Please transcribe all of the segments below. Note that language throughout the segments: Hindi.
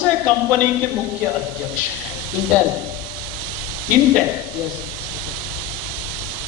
से कंपनी के मुख्य अध्यक्ष हैं? Intel. Intel. Yes.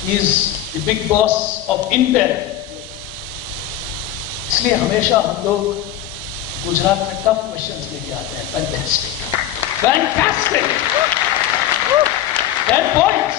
He is the big boss of Intel. इसलिए हमेशा हम लोग गुजरात में टफ क्वेश्चंस लेके आते हैं. Fantastic, fantastic, 10 points.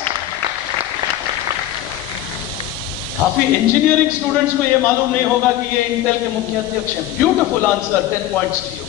काफी इंजीनियरिंग स्टूडेंट्स को ये मालूम नहीं होगा कि ये इंटेल के मुख्य अध्यक्ष हैं. Beautiful answer, 10 points to you.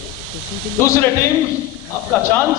दूसरे टीम, आपका चांस.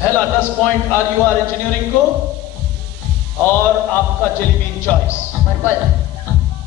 पहला 10 पॉइंट RUR इंजीनियरिंग को, और आपका jelly bean choice.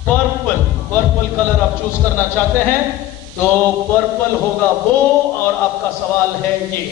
Purple. Purple colour आप चूज करना चाहते हैं तो पर्पल होगा वो, और आपका सवाल है ये.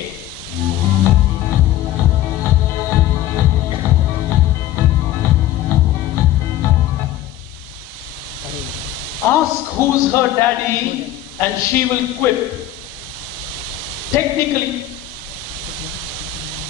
Ask who's her daddy and she will quip.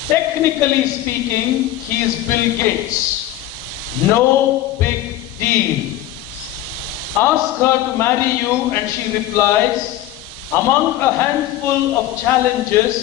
Technically speaking, he is Bill Gates. No big deal. Ask her to marry you and she replies, among a handful of challenges,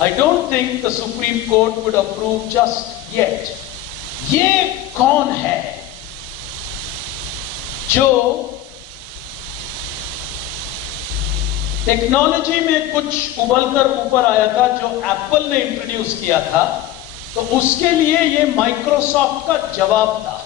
I don't think the Supreme Court would approve just yet. ये कौन है जो टेक्नोलॉजी में कुछ उबलकर ऊपर आया था, जो एप्पल ने इंट्रोड्यूस किया था, तो उसके लिए ये माइक्रोसॉफ्ट का जवाब था.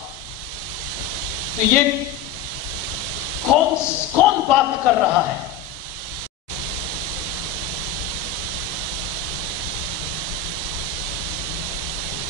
तो ये कौन बात कर रहा है?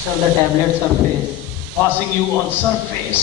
Sir, the tablet Surface. Passing you on Surface.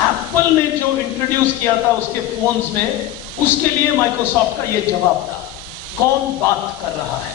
Apple ने जो इंट्रोड्यूस किया था उसके फोन्स में, उसके लिए माइक्रोसॉफ्ट का ये जवाब था. कौन बात कर रहा है?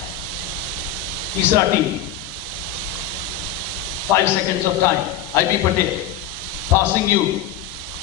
तीसरा team, 5 seconds of time. IB Patel, passing you.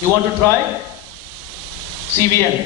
You want to try? CVN.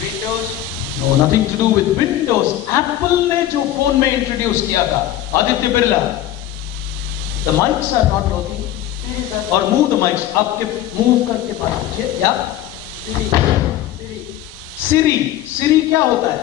Windows. No, nothing to do with Windows. Apple ने जो फोन में इंट्रोड्यूस किया था. Aditya Birla. The mics are not working. और move the mics. आपके move करके बात कीजिए. या Siri क्या होता है?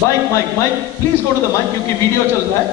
Mike, please go to the mic क्योंकि वीडियो चल रहा है.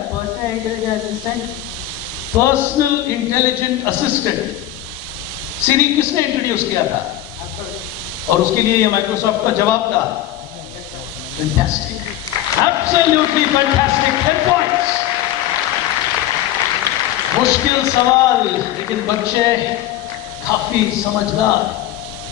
Personal intelligent assistant. Siri किसने इंट्रोड्यूस किया था? और उसके लिए ये माइक्रोसॉफ्ट का जवाब था. Fantastic, absolutely fantastic. 10 points. मुश्किल सवाल, लेकिन बच्चे काफी समझदार.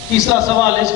तीसरा सवाल इस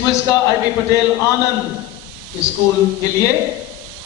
क्विज का IB पटेल आनंद स्कूल के लिए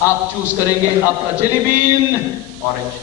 आप चूज करेंगे. आपका जेली बीन Orange.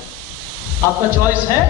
आपका चॉइस है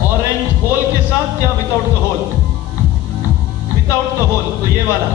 ऑरेंज. होल के साथ या without the hole? Without the hole. तो ये वाला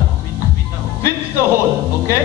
with the hole. Okay,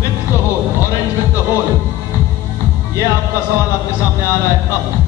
with the hole. Orange with the hole. ये आपका सवाल आपके सामने आ रहा है.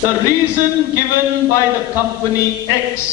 The reason given by the company X.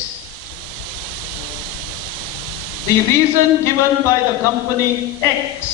The reason given by the company X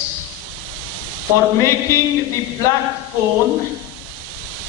for making the black phone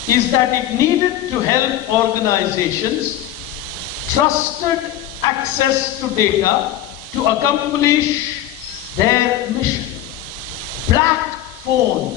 is that it needed to help organizations trusted access to data to accomplish their mission. Black phone,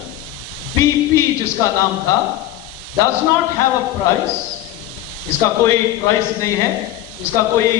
BP जिसका नाम था, does not have a price. इसका कोई प्राइस नहीं है, इसका कोई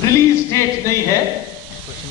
रिलीज डेट नहीं है,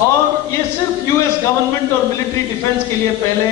और ये सिर्फ यूएस गवर्नमेंट और मिलिट्री डिफेंस के लिए पहले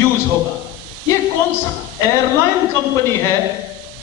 यूज होगा. ये कौन सा एयरलाइन कंपनी है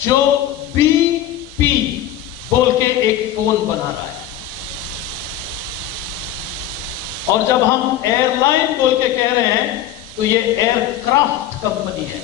जो BP बोल के एक फोन बना रहा है? और जब हम एयरलाइन बोल के कह रहे हैं तो ये एयरक्राफ्ट कंपनी है.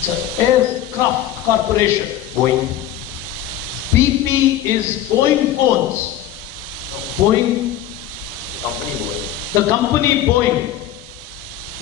It's an aircraft corporation. Boeing. BP is Boeing phones. Boeing. Company Boeing. The company Boeing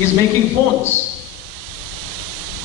is making phones.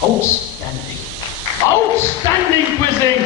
Outstanding. Outstanding quizzing.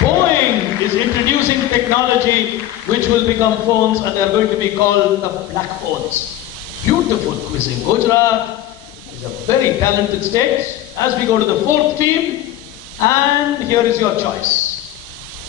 Boeing is introducing technology which will become phones, and they are going to be called the black phones. Beautiful quizzing. Gujarat, It's a very talented state. As we go to the fourth team, and here is your choice.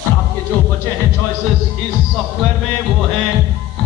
और आपके जो बचे हैं choices इस सॉफ्टवेयर में वो हैं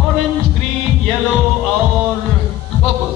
orange, green, yellow और purple.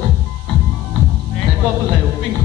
Purple है वो pink.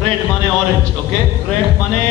Red माने orange, okay? Red माने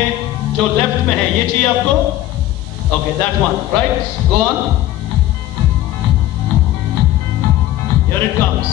जो left में है ये चाहिए आपको? Okay, that one, right? Go on. Here it comes.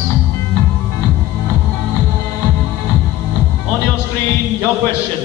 On your screen, your question.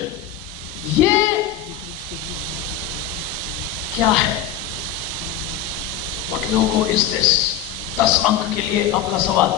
ये क्या है? What logo is this? 10 अंक के लिए आपका सवाल.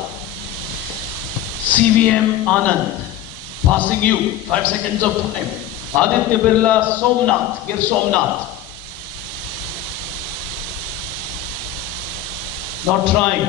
CVM Anand, passing you 5 seconds of time. Aditya Birla, Somnath, Gir Somnath. Not trying.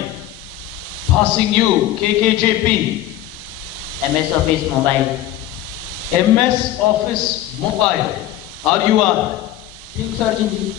Passing you, KKJP. MS Office Mobile. MS Office Mobile. RUR. Bing Search Engine.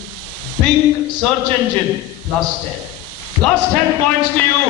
Bing Search Engine. Plus 10. Plus 10 points to you.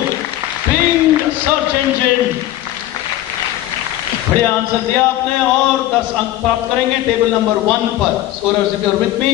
Bing Search Engine. बढ़िया आंसर दिया आपने और 10 अंक प्राप्त करेंगे टेबल नंबर 1 पर. Scorers, if you're with me,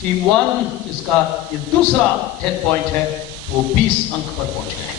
team 1 जिसका ये दूसरा 10 पॉइंट है वो 20 अंक पर पहुंच गए.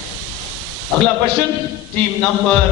अगला क्वेश्चन टीम नंबर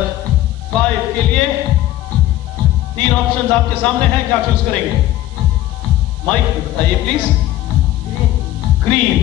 5 के लिए. 3 ऑप्शंस आपके सामने हैं, क्या चूज करेंगे? माइक में बताइए प्लीज. ग्रीन.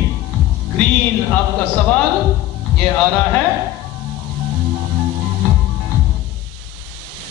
ग्रीन आपका सवाल ये आ रहा है.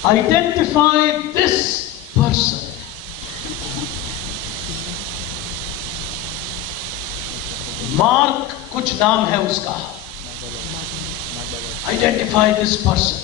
Identify this person. मार्क कुछ नाम है उसका. Identify this person.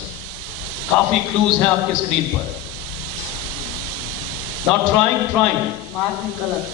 काफी क्लूज हैं आपके स्क्रीन पर. Not trying. Mark Nicholas.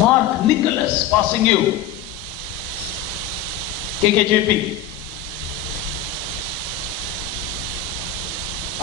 Mark Nicholas, passing you. KKJP.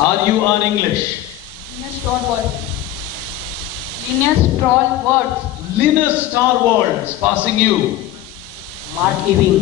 RUR English. Linus Torvalds. Linus Torvalds, passing you. Mark Ewing.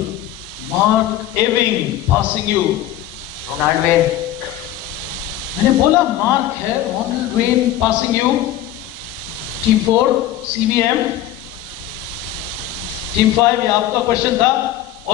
Mark Ewing, passing you. Ronald Wayne. मैंने बोला मार्क है. Ronald Wayne, passing you. Team 4 CVM. Team 5 ये आपका क्वेश्चन था.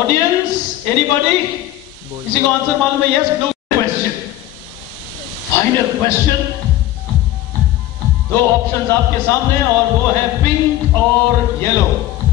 Audience, anybody? किसी को आंसर मालूम है? Yes, blue question. Final question. 2 options आपके सामने और वो है पिंक और येलो.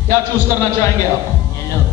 क्या चूज करना चाहेंगे आप? Yellow.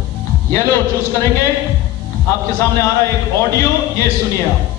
येलो चूज करेंगे. आपके सामने आ रहा है एक ऑडियो, ये सुनिए आप.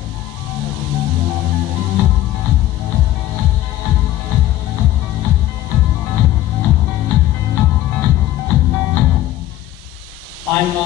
I'm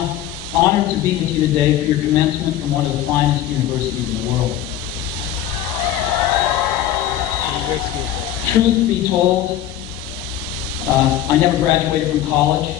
honored to be with you today for your commencement from one of the finest universities in the world. Truth be told, I never graduated from college,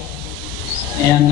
and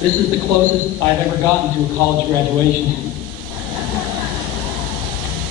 this is the closest I've ever gotten to a college graduation.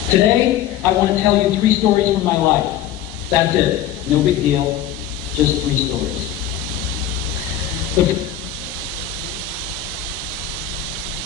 Today, I want to tell you 3 stories from my life. That's it. No big deal. Just 3 stories.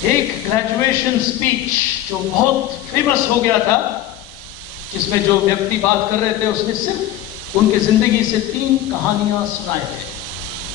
एक ग्रेजुएशन स्पीच जो बहुत फेमस हो गया था, जिसमें जो व्यक्ति बात कर रहे थे उसने सिर्फ उनकी जिंदगी से 3 कहानियां सुनाए थे.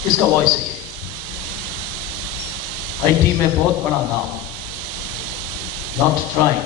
किसका वॉइस है ये? आईटी में बहुत बड़ा नाम. Not trying.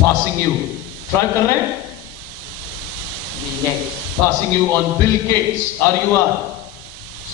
Passing you. Try कर रहे हैं? Bill Gates. Passing you on Bill Gates. RUR.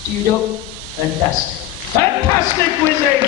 Steve Jobs. Fantastic. Fantastic quizzing.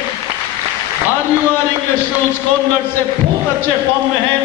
RUR English shoes Kongarh से बहुत अच्छे फॉर्म में है.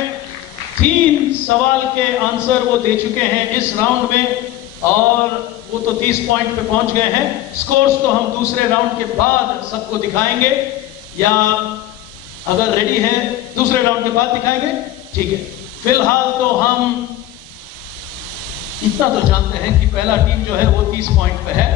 3 सवाल के आंसर वो दे चुके हैं इस राउंड में और वो तो 30 पॉइंट पे पहुंच गए हैं. स्कोर्स तो हम दूसरे राउंड के बाद सबको दिखाएंगे, या अगर रेडी है दूसरे राउंड के बाद दिखाएंगे. ठीक है, फिलहाल तो हम इतना तो जानते हैं कि पहला टीम जो है वो 30 पॉइंट पे है.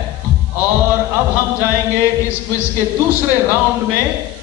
और अब हम जाएंगे इस क्विज के दूसरे राउंड में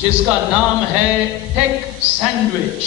जिसका नाम है टेक सैंडविच,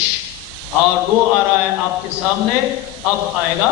और वो आ रहा है आपके सामने. अब आएगा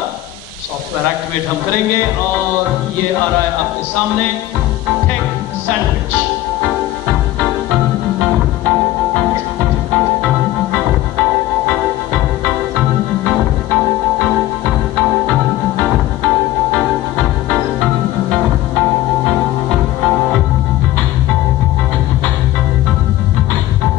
सॉफ्टवेयर एक्टिवेट हम करेंगे और ये आ रहा है आपके सामने टेक सैंडविच.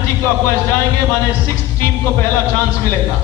एंटी क्लॉकवाइज जाएंगे, माने 6th टीम को पहला चांस मिलेगा।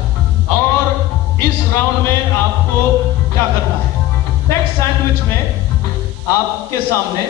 और इस राउंड में आपको क्या करना है, टेक सैंडविच में आपके सामने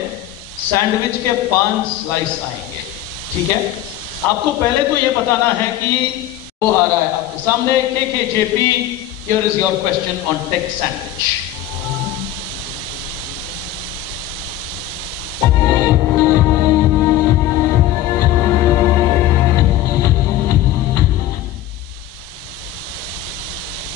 सैंडविच के 5 स्लाइस आएंगे, ठीक है। आपको पहले तो ये बताना है कि वो आ रहा है आपके सामने, KKJP, here is your question on tech sandwich.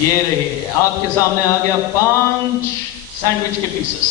ये रही, आपके सामने आ गया 5 सैंडविच के पीसेस,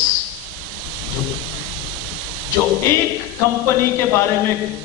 जो एक कंपनी के बारे में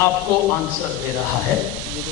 आपको आंसर दे रहा है।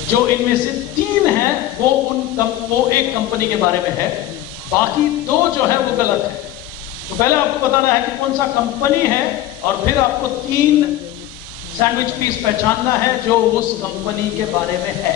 जो इनमें से 3 हैं वो एक कंपनी के बारे में है, बाकी 2 जो है वो गलत है। तो पहले आपको बताना है कि कौन सा कंपनी है, और फिर आपको 3 सैंडविच पीस पहचानना है जो उस कंपनी के बारे में है।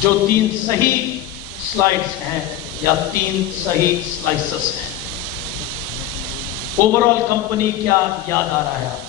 जो 3 सही स्लाइड्स हैं या 3 सही स्लाइसेस हैं। ओवरऑल कंपनी क्या याद आ रहा है आपको?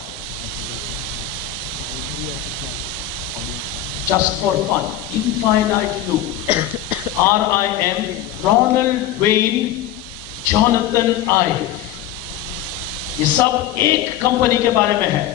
Just for fun, infinite loop, RIM, Ronald Wayne, Jonathan Ive, ये सब एक कंपनी के बारे में है।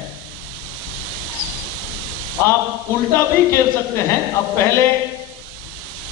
आप उल्टा भी खेल सकते हैं, आप पहले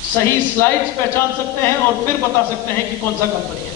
सही स्लाइड्स पहचान सकते हैं और फिर बता सकते हैं कि कौन सा कंपनी है,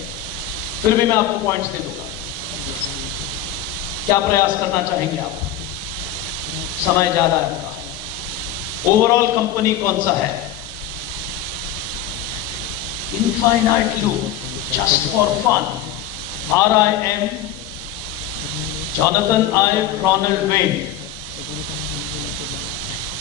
फिर भी मैं आपको पॉइंट्स दे दूंगा। क्या प्रयास करना चाहेंगे आप? समय जा रहा है आपका। ओवरऑल कंपनी कौन सा है? Infinite loop, just for fun, RIM, Jonathan Ive, Ronald Wayne.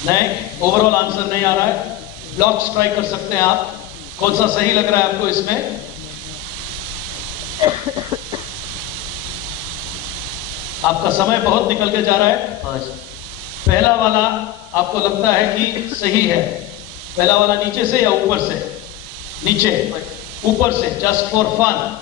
नहीं, ओवरऑल आंसर नहीं आ रहा है। ब्लॉक्स ट्राई कर सकते हैं आप, कौन सा सही लग रहा है आपको इसमें? आपका समय बहुत निकल के जा रहा है। पहला वाला आपको लगता है कि सही है, पहला वाला नीचे से या ऊपर से? नीचे, ऊपर से। Just for fun,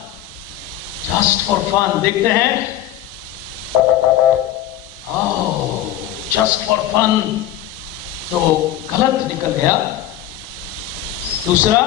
just for fun, देखते हैं। जस्ट फॉर फन तो गलत निकल गया। दूसरा,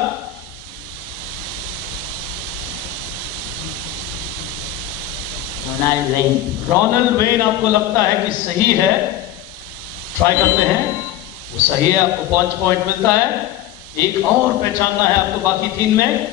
रोनाल्ड वेन। रोनाल्ड वेन आपको लगता है कि सही है, ट्राई करते हैं। वो सही है, आपको 5 पॉइंट मिलता है। एक और पहचानना है आपको बाकी 3 में।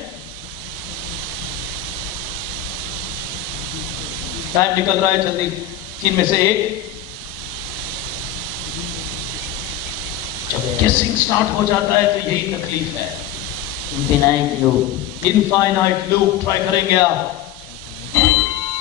टाइम निकल रहा है जल्दी। 3 में से एक। जब गेसिंग स्टार्ट हो जाता है तो यही तकलीफ है। Infinite loop. Infinite loop try करेंगे आप।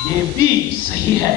ये भी सही है।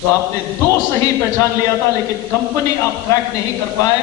तो आपने 2 सही पहचान लिया था, लेकिन कंपनी आप क्रैक नहीं कर पाए।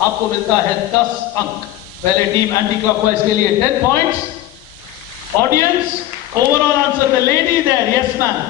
आपको मिलता है 10 अंक। पहले टीम एंटी क्लॉकवाइज के लिए 10 points. Audience, overall answer the lady there, yes ma'am.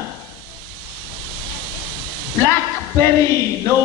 BlackBerry, no.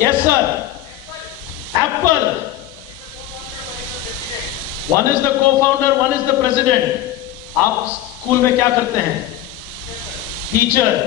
Yes sir. Apple, one is the co-founder, one is the president. आप स्कूल में क्या करते हैं? टीचर।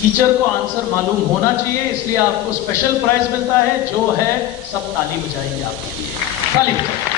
टीचर को आंसर मालूम होना चाहिए, इसलिए आपको स्पेशल प्राइज मिलता है, जो है सब ताली बजाएंगे आपके लिए। ताली बजाएं।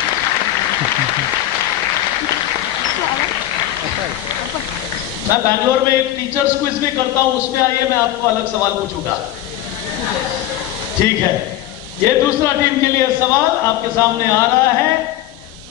मैं बैंगलोर में एक टीचर्स क्विज भी करता हूं, उसमें आइए, मैं आपको अलग सवाल पूछूंगा। ठीक है, ये दूसरा टीम के लिए सवाल आपके सामने आ रहा है।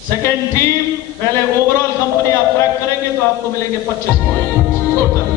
सेकेंड टीम, पहले ओवरऑल कंपनी आप क्रैक करेंगे तो आपको मिलेंगे 25 पॉइंट टोटल।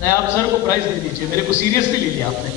नहीं, आप सर को प्राइज दे दीजिए, मेरे को सीरियसली ले लिया आपने।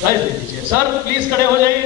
प्राइज दे दीजिए सर, प्लीज खड़े हो जाइए।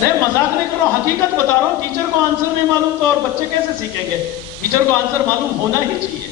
नहीं, मजाक नहीं कर रहा हूं, हकीकत बता रहा हूं। टीचर को आंसर नहीं मालूम तो और बच्चे कैसे सीखेंगे? टीचर को आंसर मालूम होना ही चाहिए।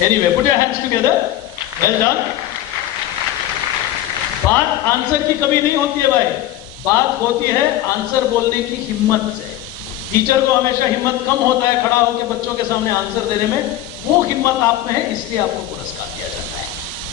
Anyway, put your hands together, well done. बात आंसर की कमी नहीं होती है भाई, बात होती है आंसर बोलने की हिम्मत से। टीचर को हमेशा हिम्मत कम होता है खड़ा होकर बच्चों के सामने आंसर देने में, वो हिम्मत आप में है, इसलिए आपको पुरस्कार दिया जाता है।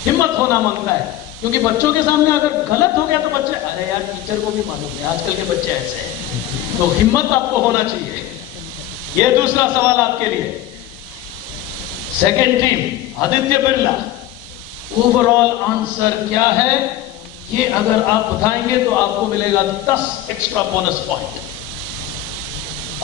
हिम्मत होना मांगता है, क्योंकि बच्चों के सामने अगर गलत हो गया तो बच्चे, अरे यार टीचर को भी मालूम है, आजकल के बच्चे ऐसे हैं। तो हिम्मत आपको होना चाहिए। यह दूसरा सवाल आपके लिए। Second team Aditya Birla, overall answer क्या है ये अगर आप बताएंगे तो आपको मिलेगा 10 एक्स्ट्रा बोनस पॉइंट।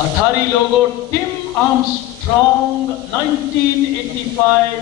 अठारी लोगों, टिम आर्मस्ट्रॉन्ग 1985,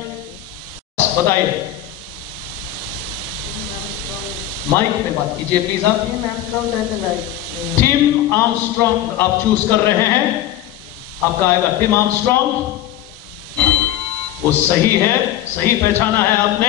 बताइए, माइक में बात कीजिए प्लीज आप। टिम आर्मस्ट्रॉन्ग आप चूज कर रहे हैं, आपका आएगा टिम आर्मस्ट्रॉन्ग, वो सही है, सही पहचाना है आपने।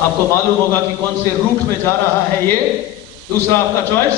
आपको मालूम होगा कि कौन से रूट में जा रहा है ये। दूसरा आपका चॉइस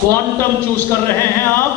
क्वांटम चूज कर रहे हैं आप,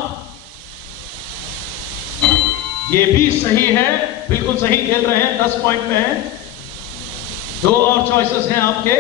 ये भी सही है, बिल्कुल सही खेल रहे हैं, 10 पॉइंट में है। 2 और चॉइसेस हैं आपके,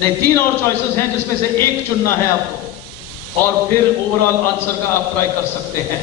नहीं 3 और चॉइसेस हैं जिसमें से एक चुनना है आपको, और फिर ओवरऑल आंसर का आप ट्राई कर सकते हैं।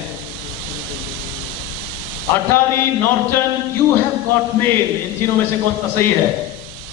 Atari, Norton, you have got mail, इन तीनों में से कौन सा सही है?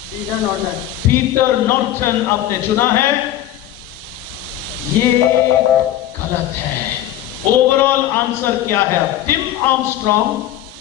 Peter Norton. पीटर नॉर्टन आपने चुना है, ये गलत है। ओवरऑल आंसर क्या है? Tim Armstrong,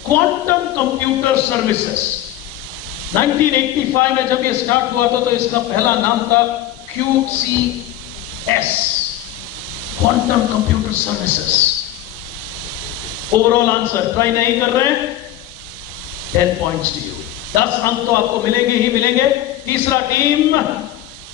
quantum computer services. 1985 में जब ये स्टार्ट हुआ था तो इसका पहला नाम था QCS, quantum computer services. Overall answer try नहीं कर रहे हैं, 10 पॉइंट्स टू यू, 10 अंक तो आपको मिलेंगे ही मिलेंगे। तीसरा टीम,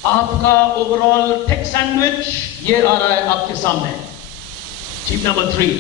आपका ओवरऑल टेक सैंडविच ये आ रहा है आपके सामने, टीम नंबर 3।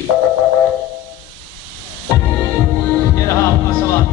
ये रहा आपका सवाल।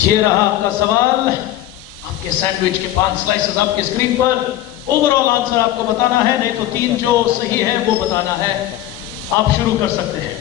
ये रहा आपका सवाल, आपके सैंडविच के 5 स्लाइसेस आपके स्क्रीन पर। ओवरऑल आंसर आपको बताना है, नहीं तो 3 जो सही है वो बताना है। आप शुरू कर सकते हैं।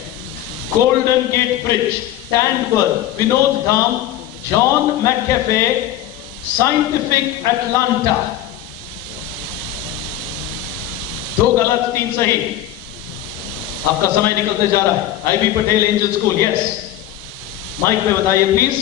गोल्डन गेट ब्रिज, टैंडबर्ग, विनोद धाम, जॉन मैककेफे, साइंटिफिक अटलांटा। 2 गलत, 3 सही। आपका समय निकलते जा रहा है। IB Patel angel school, yes. Mic में बताइए प्लीज।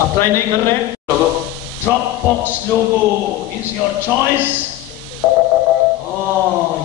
आप ट्राई नहीं कर रहे हैं? Dropbox logo is your choice.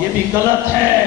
ये भी गलत है।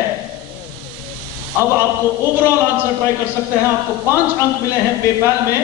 अब आपको ओवरऑल आंसर ट्राई कर सकते हैं। आपको 5 अंक मिले हैं पेपैल में।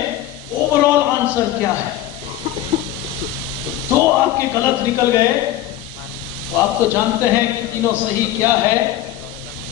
ओवरऑल आंसर क्या है? 2 आपके गलत निकल गए, तो आप तो जानते हैं कि तीनों सही क्या है,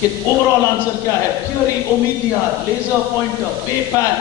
कि ओवरऑल आंसर क्या है। Theory, Omidyar, laser pointer, PayPal.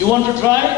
You want to try?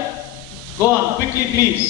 Go on, quickly please.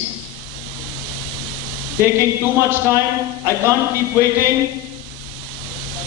Taking too much time, I can't keep waiting.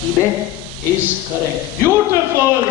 eBay is correct. Beautiful.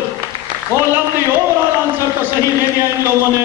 Oh lovely, overall answer तो सही दे दिया इन लोगों ने।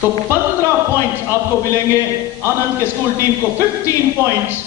तो 15 पॉइंट्स आपको मिलेंगे। आनंद के स्कूल टीम को 15 points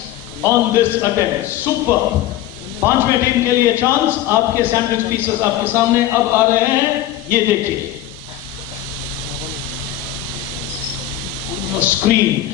on this attempt. Super. 5वें टीम के लिए चांस। आपके सैंडविच पीसेस आपके सामने अब आ रहे हैं, ये देखिए स्क्रीन।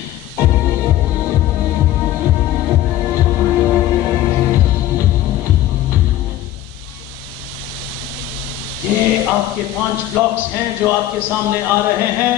ये आपके 5 ब्लॉक्स हैं जो आपके सामने आ रहे हैं।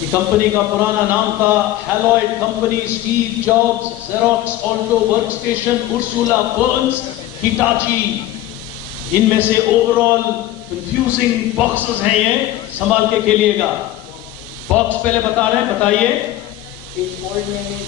ये कंपनी का पुराना नाम था Haloid company. Steve Jobs, Xerox, Alto workstation, Ursula Burns, Hitachi. इनमें से ओवरऑल कंफ्यूजिंग बॉक्सेस हैं, ये संभाल के खेलिएगा। बॉक्स पहले बता रहे हैं, बताइए। Old name is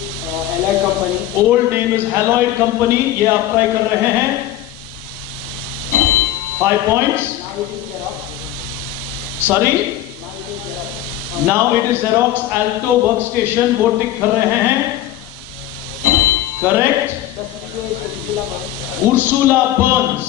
Haloid company. Old name is Haloid company, ये आप ट्राई कर रहे हैं। 5 points. Sorry, now it is Xerox Alto workstation, वो टिक कर रहे हैं। करेक्ट। उर्सुला बर्न्स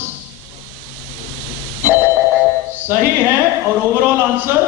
सही है, और overall answer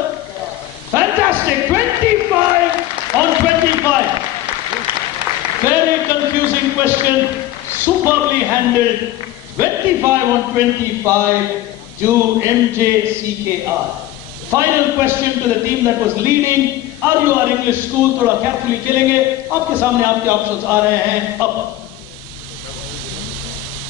fantastic, 25 on 25. Very confusing question, superbly handled. 25 on 25 to MJCKR. Final question to the team that was leading. Are you our English school? थोड़ा carefully खेलेंगे। आपके सामने आपके ऑप्शंस आ रहे हैं अब।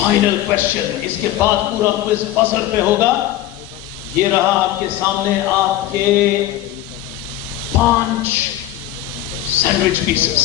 फाइनल क्वेश्चन, इसके बाद पूरा क्विज बजर पे होगा। ये रहा आपके सामने आपके 5 sandwich pieces.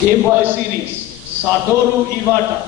Game Boy series, Satoru Iwata,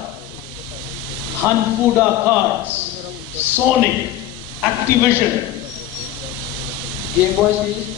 hanafuda cards, Sonic, Activision. Game Boy series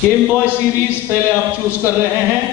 Game Boy series पहले आप चूज कर रहे हैं,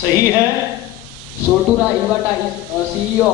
सही है। Satoru Iwata is CEO।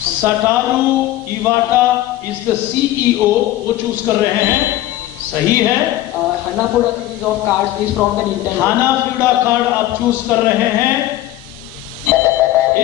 Satoru Iwata is the CEO, वो चूज कर रहे हैं, सही है। Hanafuda series of cards is from the Nintendo. Hanafuda card आप चूज कर रहे हैं,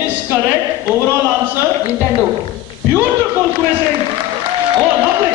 is correct. Overall answer Nintendo. Beautiful quizzing, oh lovely.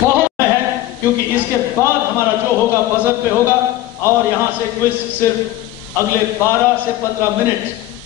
बहुत है, क्योंकि इसके बाद हमारा जो होगा बजट पे होगा, और यहां से क्विज सिर्फ अगले 12 से 15 मिनट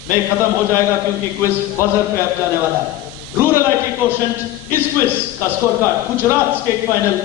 में खत्म हो जाएगा, क्योंकि क्विज बजट पे अब जाने वाला है। रूरल IT क्वोशंट, इस क्विज का score card, Gujarat state final,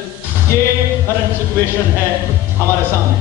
ये करंट सिचुएशन है हमारे सामने।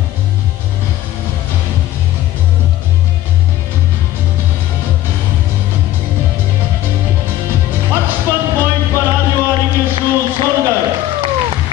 55 पॉइंट पर आदिवासी के स्कूल सोनगढ़,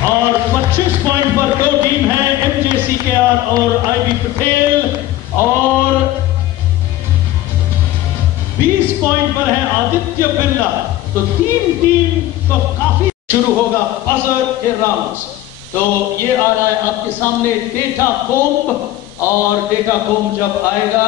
और 25 पॉइंट पर 2 टीम है, MJCKR और IB पटेल, और 20 पॉइंट पर है आदित्य बिरला। तो 3 टीम तो काफी। शुरू होगा बजर के राउंड्स। तो ये आ रहा है आपके सामने डेटा कोम्ब, और डेटा कोम्ब जब आएगा,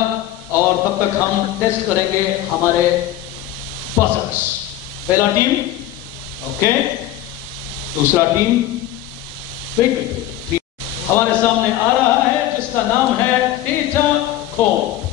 और तब तक हम टेस्ट करेंगे हमारे बजर्स। पहला टीम ओके, दूसरा टीम वेट, हमारे सामने आ रहा है जिसका नाम है डेटा कोम्ब।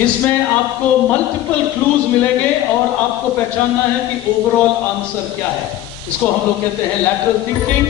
इसमें आपको मल्टीपल क्लूज मिलेंगे और आपको पहचानना है कि ओवरऑल आंसर क्या है। इसको हम लोग कहते हैं लैटरल थिंकिंग,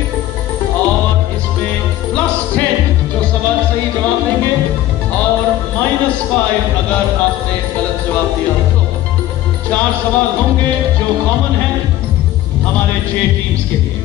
और इसमें +10 जो सवाल सही जवाब देंगे, और -5 अगर आपने गलत जवाब दिया तो। 4 सवाल होंगे जो कॉमन है हमारे 6 टीम्स के लिए।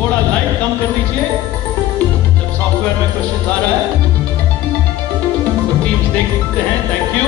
थोड़ा लाइट कम कर दीजिए जब सॉफ्टवेयर में क्वेश्चन आ रहा है, तो टीम्स देख सकते हैं। Thank you.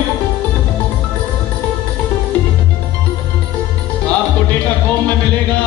आपको डेटा कॉम में मिलेगा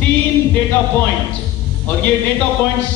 3 डेटा पॉइंट, और ये डेटा पॉइंट्स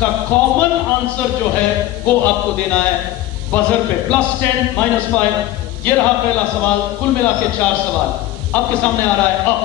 का कॉमन आंसर जो है वो आपको देना है बजर पे। +10 -5, ये रहा पहला सवाल। कुल मिला के 4 सवाल आपके सामने आ रहा है। अब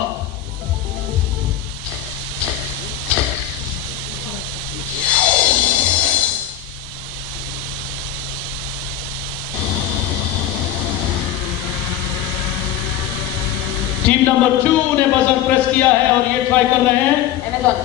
टीम नंबर 2 ने बजर प्रेस किया है और ये ट्राई कर रहे हैं। Amazon.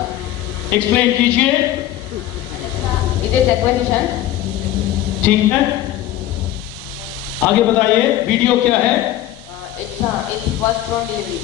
एक्सप्लेन कीजिए। It is acquisition. ठीक है, आगे बताइए। वीडियो क्या है? It's first drone delivery.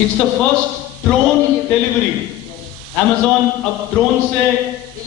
It's the first drone delivery. Amazon अब ड्रोन से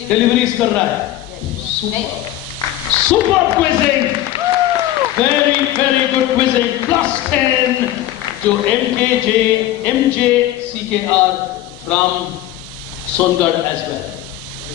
डिलीवरीज कर रहा है। Super quizzing, very very good quizzing. +10 जो MJCKR from Songadh as well.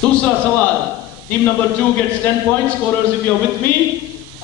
दूसरा सवाल, team number 2 gets 10 points. Scorers, if you're with me,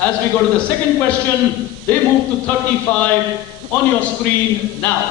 as we go to the second question, they move to 35 on your screen now.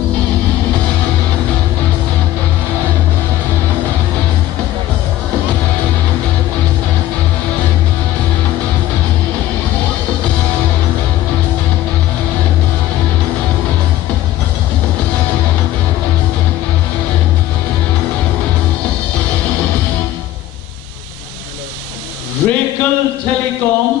Racal telecom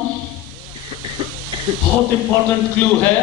बहुत इंपॉर्टेंट क्लू है।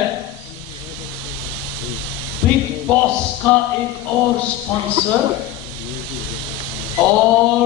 बिग बॉस का एक और स्पॉन्सर, और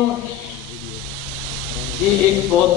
ये एक बहुत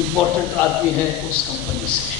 इंपॉर्टेंट आदमी है उस कंपनी से।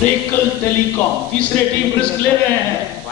रेकल टेलीकॉम, तीसरे टीम रिस्क ले रहे हैं।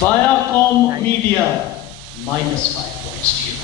Viacom media, -5 points to you.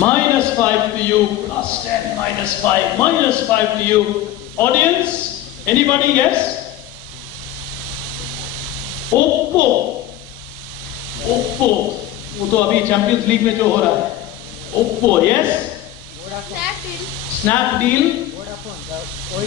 -5 to you, +10, -5, -5 to you. Audience, anybody guess? Oppo, वो तो अभी चैंपियंस लीग में जो हो रहा है। Oppo, yes. Snapdeal,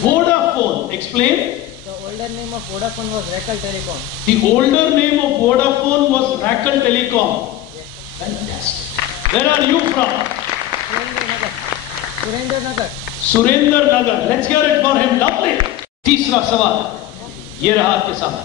Vodafone, explain. The older name of Vodafone was Racal Telecom. The older name of Vodafone was Racal Telecom. Fantastic. Where are you from? Surendranagar. Surendranagar. Let's hear it for him. Lovely. तीसरा सवाल ये रहा आपके सामने।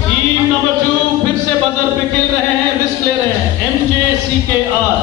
टीम नंबर 2 फिर से बजर पे खेल रहे हैं, रिस्क ले रहे हैं। MJCKR,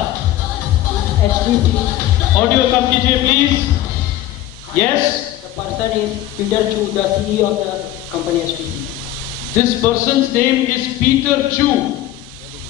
HTC. ऑडियो कम कीजिए please. Yes, The person is Peter Chu, the CEO of the company HTC. This persons name is Peter चू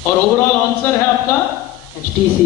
और ओवरऑल आंसर है आपका HTC.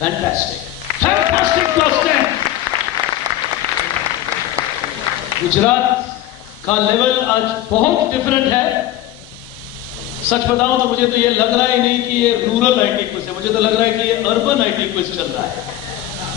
Fantastic, fantastic question. Gujarat का लेवल आज बहुत डिफरेंट है। सच बताऊं तो मुझे तो ये लग रहा ही नहीं कि ये रूरल आईटी क्विज है, मुझे तो लग रहा है कि ये अर्बन आईटी क्विज चल रहा है।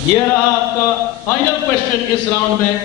ये रहा आपका फाइनल क्वेश्चन इस राउंड में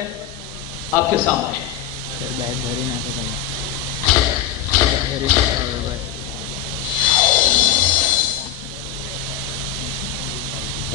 आपके सामने।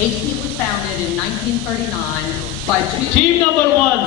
HP was founded in 1939 by two team number 1,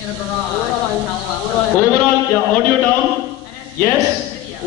in a garage in Palo Alto. Overall या audio down. Yes,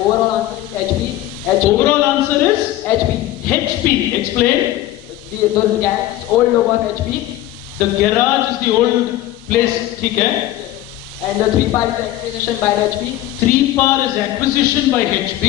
Overall answer is HP. Overall answer is HP. HP. Explain. Those guys, old logo of HP. The garage is the old place, ठीक है। And the 3PAR is acquisition by HP. 3PAR is acquisition by HP.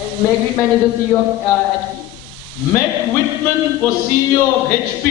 And Meg Whitman is the CEO of HP. Meg Whitman was CEO of HP.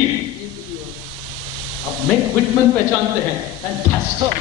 अब Meg Whitman पहचानते हैं। Fantastic.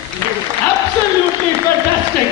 Absolutely fantastic.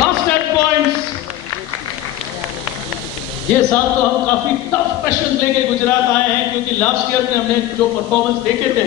Last 10 points. ये साल तो हम काफी टफ क्वेश्चन लेके गुजरात आए हैं, क्योंकि लास्ट ईयर में हमने जो परफॉर्मेंस देखे थे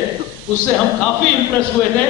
उससे हम काफी इंप्रेस हुए थे।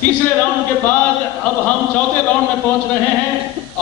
तीसरे राउंड के बाद अब हम चौथे राउंड में पहुंच रहे हैं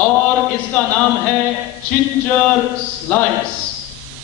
और इसका नाम है जिंजर स्लाइस।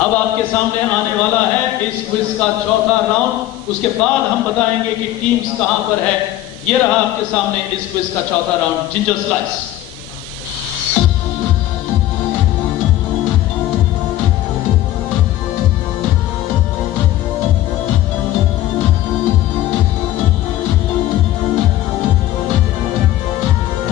अब आपके सामने आने वाला है इस क्विज का चौथा राउंड। उसके बाद हम बताएंगे कि टीम्स कहां पर है। ये रहा आपके सामने इस क्विज का चौथा राउंड, जिंजर स्लाइस।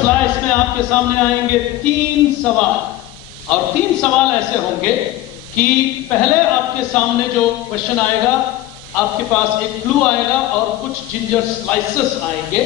स्लाइस में आपके सामने आएंगे 3 सवाल और 3 सवाल ऐसे होंगे कि पहले आपके सामने जो क्वेश्चन आएगा, आपके पास एक क्लू आएगा और कुछ जिंजर स्लाइसेस आएंगे।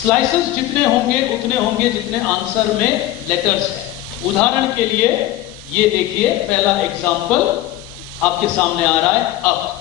स्लाइसेस जितने होंगे उतने होंगे जितने आंसर में लेटर्स हैं। उदाहरण के लिए ये देखिए, पहला एग्जाम्पल आपके सामने आ रहा है। अब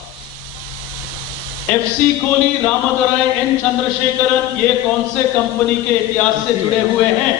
FC कोहली, रामादोराई, N चंद्रशेखरन, ये कौन से कंपनी के इतिहास से जुड़े हुए हैं?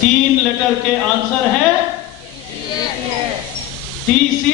3 लेटर के आंसर है TC।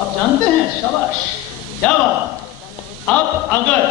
अब जानते हैं, शाबाश, क्या बात। अब अगर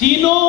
तीनों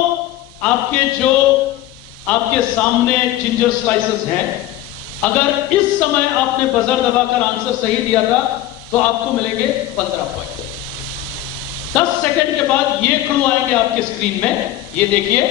आपके सामने जिंजर स्लाइसेस हैं, अगर इस समय आपने बजर दबाकर आंसर सही दिया था तो आपको मिलेंगे 15 पॉइंट। 10 सेकंड के बाद ये क्लू आएंगे आपके स्क्रीन में, ये देखिए,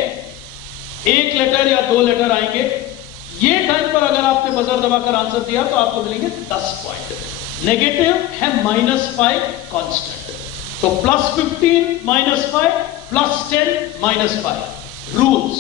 1 लेटर या 2 लेटर आएंगे। ये टाइम पर अगर आपने बजर दबाकर आंसर दिया तो आपको मिलेंगे 10 पॉइंट। नेगेटिव है -5, कांस्टेंट, तो +15 -5 +10 -5। रूल्स,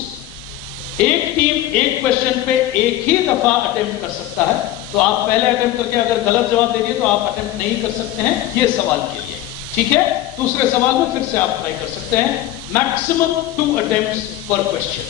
एक टीम एक क्वेश्चन पे एक ही दफा अटेम्प्ट कर सकता है, तो आप पहले अटेम्प्ट करके अगर गलत जवाब दे दिए तो आप अटेम्प्ट नहीं कर सकते हैं ये सवाल के लिए, ठीक है। दूसरे सवाल में फिर से आप ट्राई कर सकते हैं। मैक्सिमम 2 अटेम्प्ट्स पर क्वेश्चन,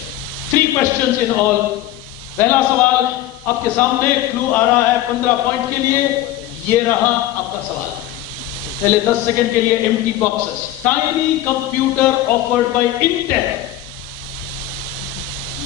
3 क्वेश्चंस इन ऑल। पहला सवाल आपके सामने क्लू आ रहा है 15 पॉइंट के लिए। ये रहा आपका सवाल। पहले 10 सेकंड के लिए empty boxes. Tiny computer offered by Intel.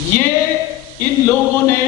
ये इन लोगों ने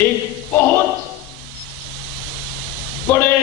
एक बहुत बड़े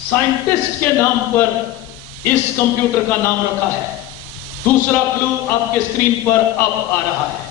साइंटिस्ट के नाम पर इस कंप्यूटर का नाम रखा है। दूसरा क्लू आपके स्क्रीन पर अब आ रहा है।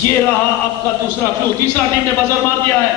ये रहा आपका दूसरा क्लू। तीसरा टीम ने बजर मार दिया है।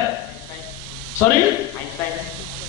Sorry,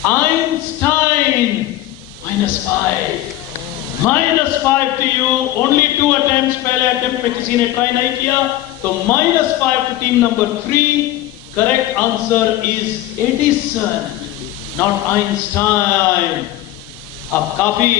Einstein. -5 to you. Only 2 attempts. पहले अटेम्प्ट में किसी ने ट्राई नहीं किया, तो -5 to team number 3। Correct answer is Edison, not Einstein. आप काफी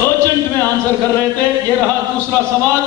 अर्जेंट में आंसर कर रहे थे। ये रहा दूसरा सवाल।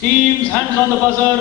Teams hands on the buzzer.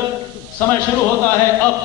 समय शुरू होता है अब।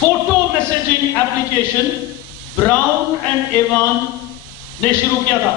Photo messaging application Brown and Evan ने शुरू किया था।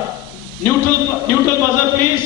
Neutral buzzer please.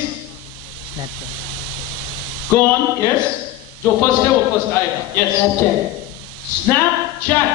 Go on. Yes, जो फर्स्ट है वो फर्स्ट आएगा। Yes, Snapchat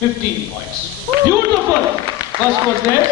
15 points. Beautiful. First was there.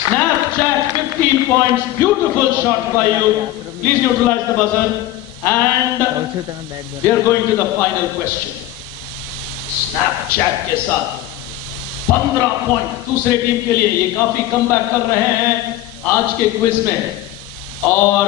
Snapchat 15 points. Beautiful shot by you. Please neutralize the buzzer. And we are going to the final question. Snapchat के साथ 15 पॉइंट दूसरे टीम के लिए। ये काफी कमबैक कर रहे हैं आज के क्विज में। और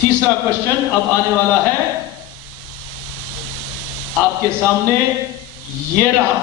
तीसरा क्वेश्चन अब आने वाला है आपके सामने। ये रहा।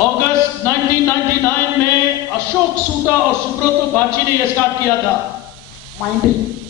अगस्त 1999 में अशोक सूटा और सुब्रतो बाची ने यह स्टार्ट किया था।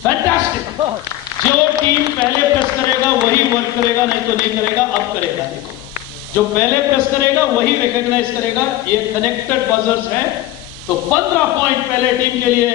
फैंटास्टिक। जो टीम पहले प्रेस करेगा वही वर्क करेगा, नहीं तो नहीं करेगा। अब करेगा। देखो, जो पहले प्रेस करेगा वही रिकॉग्नाइज करेगा। ये कनेक्टेड बजर्स हैं। तो 15 पॉइंट पहले टीम के लिए।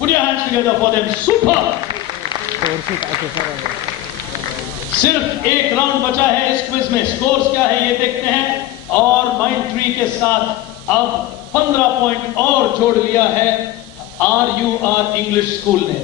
Put your hands together for them. Super. सिर्फ एक राउंड बचा है इस क्विज में। स्कोर्स क्या है ये देखते हैं। और माइंड ट्री के साथ अब 15 पॉइंट और जोड़ लिया है RUR इंग्लिश स्कूल ने।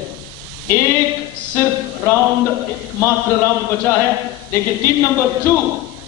एक सिर्फ राउंड, मात्र राउंड बचा है। लेकिन टीम नंबर 2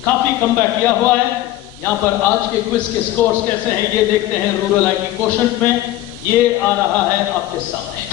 काफी कमबैक किया हुआ है। यहां पर आज के क्विज के स्कोर्स कैसे हैं ये देखते हैं। रूरल आईटी क्वोशंट में ये आ रहा है आपके सामने।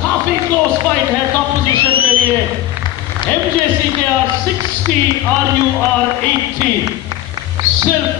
काफी क्लोज फाइट है टॉप पोजीशन के लिए। MJCKR 60, RUR 80। सिर्फ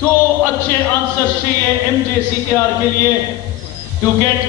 2 अच्छे आंसर चाहिए MJCKR के लिए to get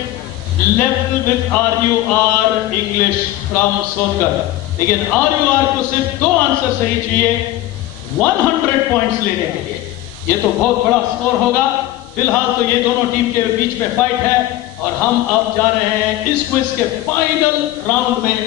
level with RUR English from Songadh. लेकिन RUR को सिर्फ 2 आंसर सही चाहिए 100 पॉइंट्स लेने के लिए। ये तो बहुत बड़ा स्कोर होगा। फिलहाल तो ये दोनों टीम के बीच में फाइट है। और हम अब जा रहे हैं इस क्विज के फाइनल राउंड में,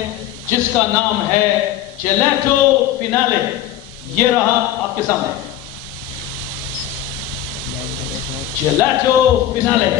जिसका नाम है जेलेटो फिनाले। ये रहा आपके सामने जेलेटो फिनाले।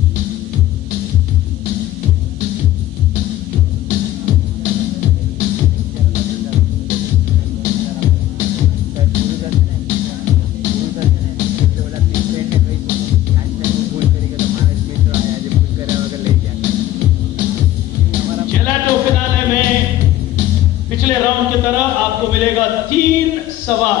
पिछले राउंड की तरह आपको मिलेगा 3 सवाल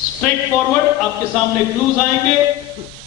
स्ट्रेट फॉरवर्ड। आपके सामने क्लूज आएंगे।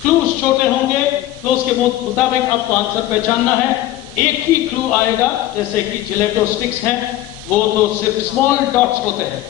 क्लूज छोटे होंगे। क्लूज के मुताबिक आपको आंसर पहचानना है। एक ही क्लू आएगा, जैसे कि जिलेटो स्टिक्स हैं, वो तो सिर्फ स्मॉल डॉट्स होते हैं।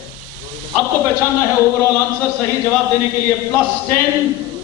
आपको पहचानना है ओवरऑल आंसर। सही जवाब देने के लिए +10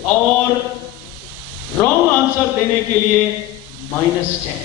और रॉन्ग आंसर देने के लिए -10।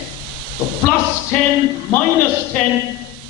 तो +10 -10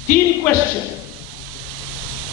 3 क्वेश्चन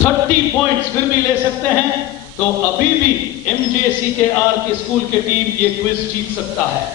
30 पॉइंट्स फिर भी ले सकते हैं। तो अभी भी MJCKR की स्कूल की टीम ये क्विज जीत सकता है।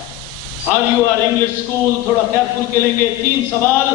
RUR इंग्लिश स्कूल थोड़ा केयरफुल खेलेंगे। 3 सवाल।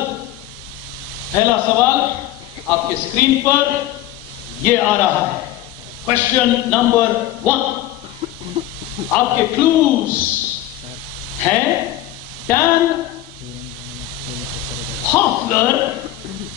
पहला सवाल आपके स्क्रीन पर ये आ रहा है। Question number 1। आपके क्लूज हैं टैन Hofler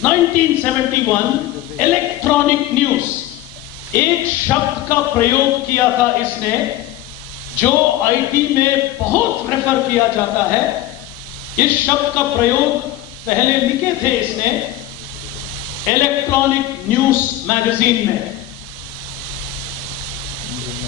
1971 इलेक्ट्रॉनिक न्यूज, एक शब्द का प्रयोग किया था इसने जो आईटी में बहुत रेफर किया जाता है। इस शब्द का प्रयोग पहले लिखे थे इसने इलेक्ट्रॉनिक न्यूज मैगजीन में।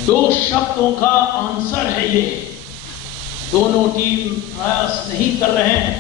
दो शब्दों का आंसर है ये। दोनों टीम प्रयास नहीं कर रहे हैं,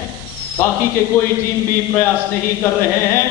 बाकी के कोई टीम भी प्रयास नहीं कर रहे हैं।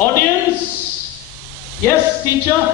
Audience, yes teacher.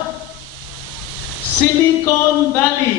Silicon valley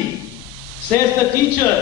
says the teacher.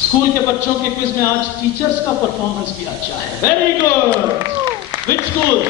School के बच्चों के क्विज में आज टीचर्स का परफॉर्मेंस भी अच्छा है। Very good. Which school?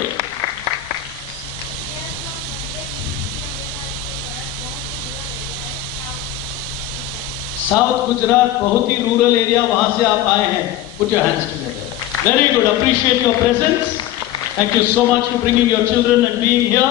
South Gujarat, बहुत ही रूरल एरिया, वहां से आप आए हैं। Put your hands together. Very good, appreciate your presence. Thank you so much for bringing your children and being here.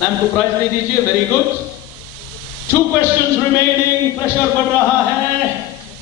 Ma'am को प्राइज दे दीजिए। Very good. 2 questions remaining, pressure बढ़ रहा है।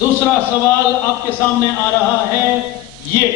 दूसरा सवाल आपके सामने आ रहा है ये।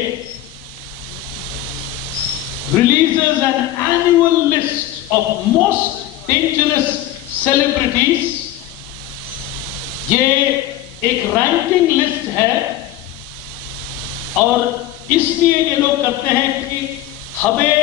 Releases an annual list of most dangerous celebrities. ये एक रैंकिंग लिस्ट है और इसलिए ये लोग करते हैं कि हमें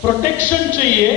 प्रोटेक्शन चाहिए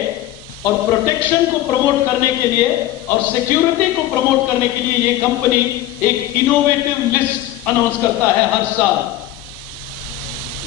और प्रोटेक्शन को प्रमोट करने के लिए और सिक्योरिटी को प्रमोट करने के लिए ये कंपनी एक इनोवेटिव लिस्ट अनाउंस करता है हर साल।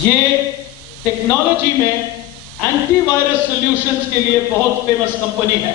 ये टेक्नोलॉजी में एंटीवायरस सॉल्यूशंस के लिए बहुत फेमस कंपनी है।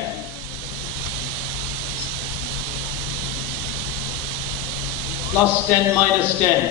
+10 -10.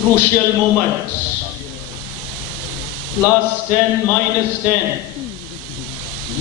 Crucial moment. +10 -10.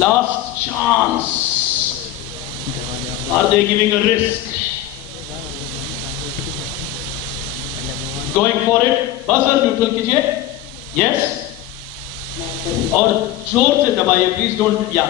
Last chance. Are they giving a risk? Going for it? Buzzer neutral कीजिए. Yes. और जोर से दबाइए प्लीज। डोंट या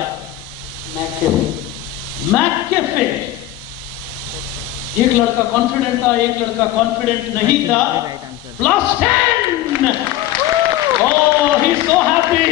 मैककेफे। एक लड़का कॉन्फिडेंट था, एक लड़का कॉन्फिडेंट नहीं था। +10. ओह, ही सो हैप्पी।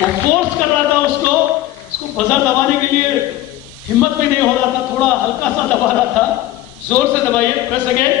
वो फोर्स कर रहा था उसको बजर दबाने के लिए हिम्मत भी नहीं हो रहा था, थोड़ा हल्का सा दबा रहा था। जोर से दबाइए, प्रेस अगेन।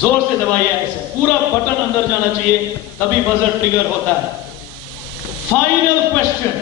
जोर से दबाइए, ऐसे पूरा बटन अंदर जाना चाहिए, तभी बजर ट्रिगर होता है। Final question.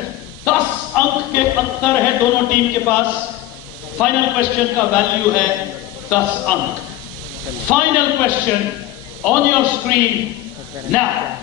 10 अंक के अंतर है दोनों टीम के पास। फाइनल क्वेश्चन का वैल्यू है 10 अंक। Final question on your screen now.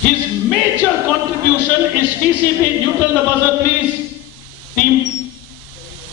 His major contribution is TCP. Neutral the buzzer, please.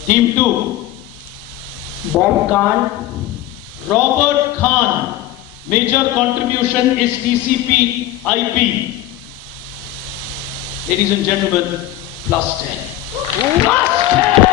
Team 2. Bob Kahn. Robert Kahn. Major contribution is TCP IP. Ladies and gentlemen, +10. +10.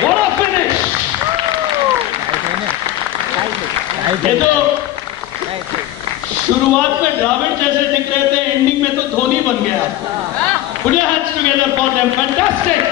What a finish! ये तो शुरुआत में द्राविड जैसे दिख रहे थे, एंडिंग में तो धोनी बन गया। Put your hands together for them. Fantastic!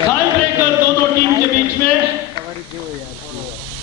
Tie breaker दोनों टीम के बीच में।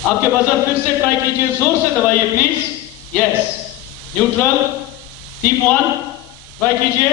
आपके बजर फिर से ट्राई कीजिए, जोर से दबाइए please. Yes. Neutral team 1 try कीजिए।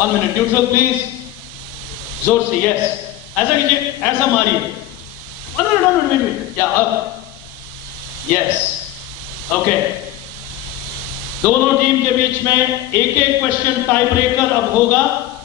1 मिनट। Neutral please. जोर से। यस। ऐसा कीजिए, ऐसा मारिए। 1 मिनट। या अब। यस। ओके। दोनों टीम के बीच में एक एक क्वेश्चन टाई ब्रेकर अब होगा।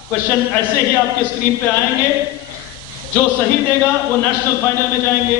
क्वेश्चन ऐसे ही आपके स्क्रीन पे आएंगे। जो सही देगा वो नेशनल फाइनल में जाएंगे,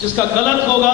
जिसका गलत होगा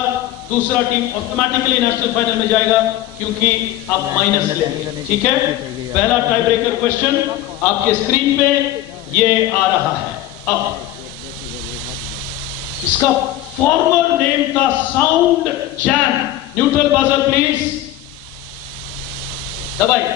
दूसरा टीम ऑटोमेटिकली नेशनल फाइनल में जाएगा, क्योंकि आप माइनस लेंगे। ठीक है। पहला टाई ब्रेकर क्वेश्चन आपके स्क्रीन पे ये आ रहा है। अब इसका फॉर्मर नेम था sound jam. Neutral buzzer please. दबाइए,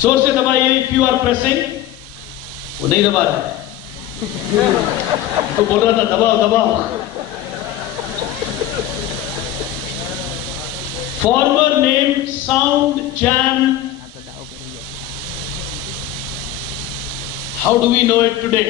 जोर से दबाइए। If you are pressing. वो नहीं दबा रहा है, तो बोल रहा था दबाओ दबाओ। Former name sound jam. How do we know it today?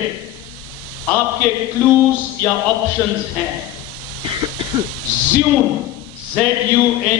आपके क्लूज या ऑप्शंस हैं Zune, ZUNE,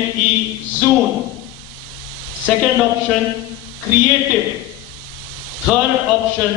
Zune. Second option creative. Third option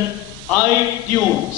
iTunes.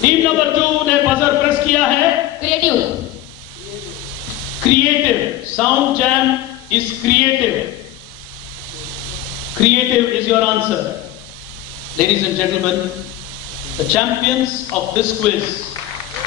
Team number 2 ने बजर प्रेस किया है. Creative. Creative. Sound Jam is creative. Creative is your answer. Ladies and gentlemen, the champions of this quiz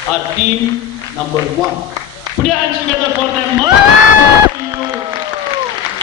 are team number 1. Put your hands together for them.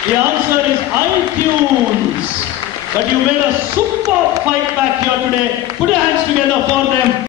The answer is iTunes. But you made a super fight back here today. Put your hands together for them.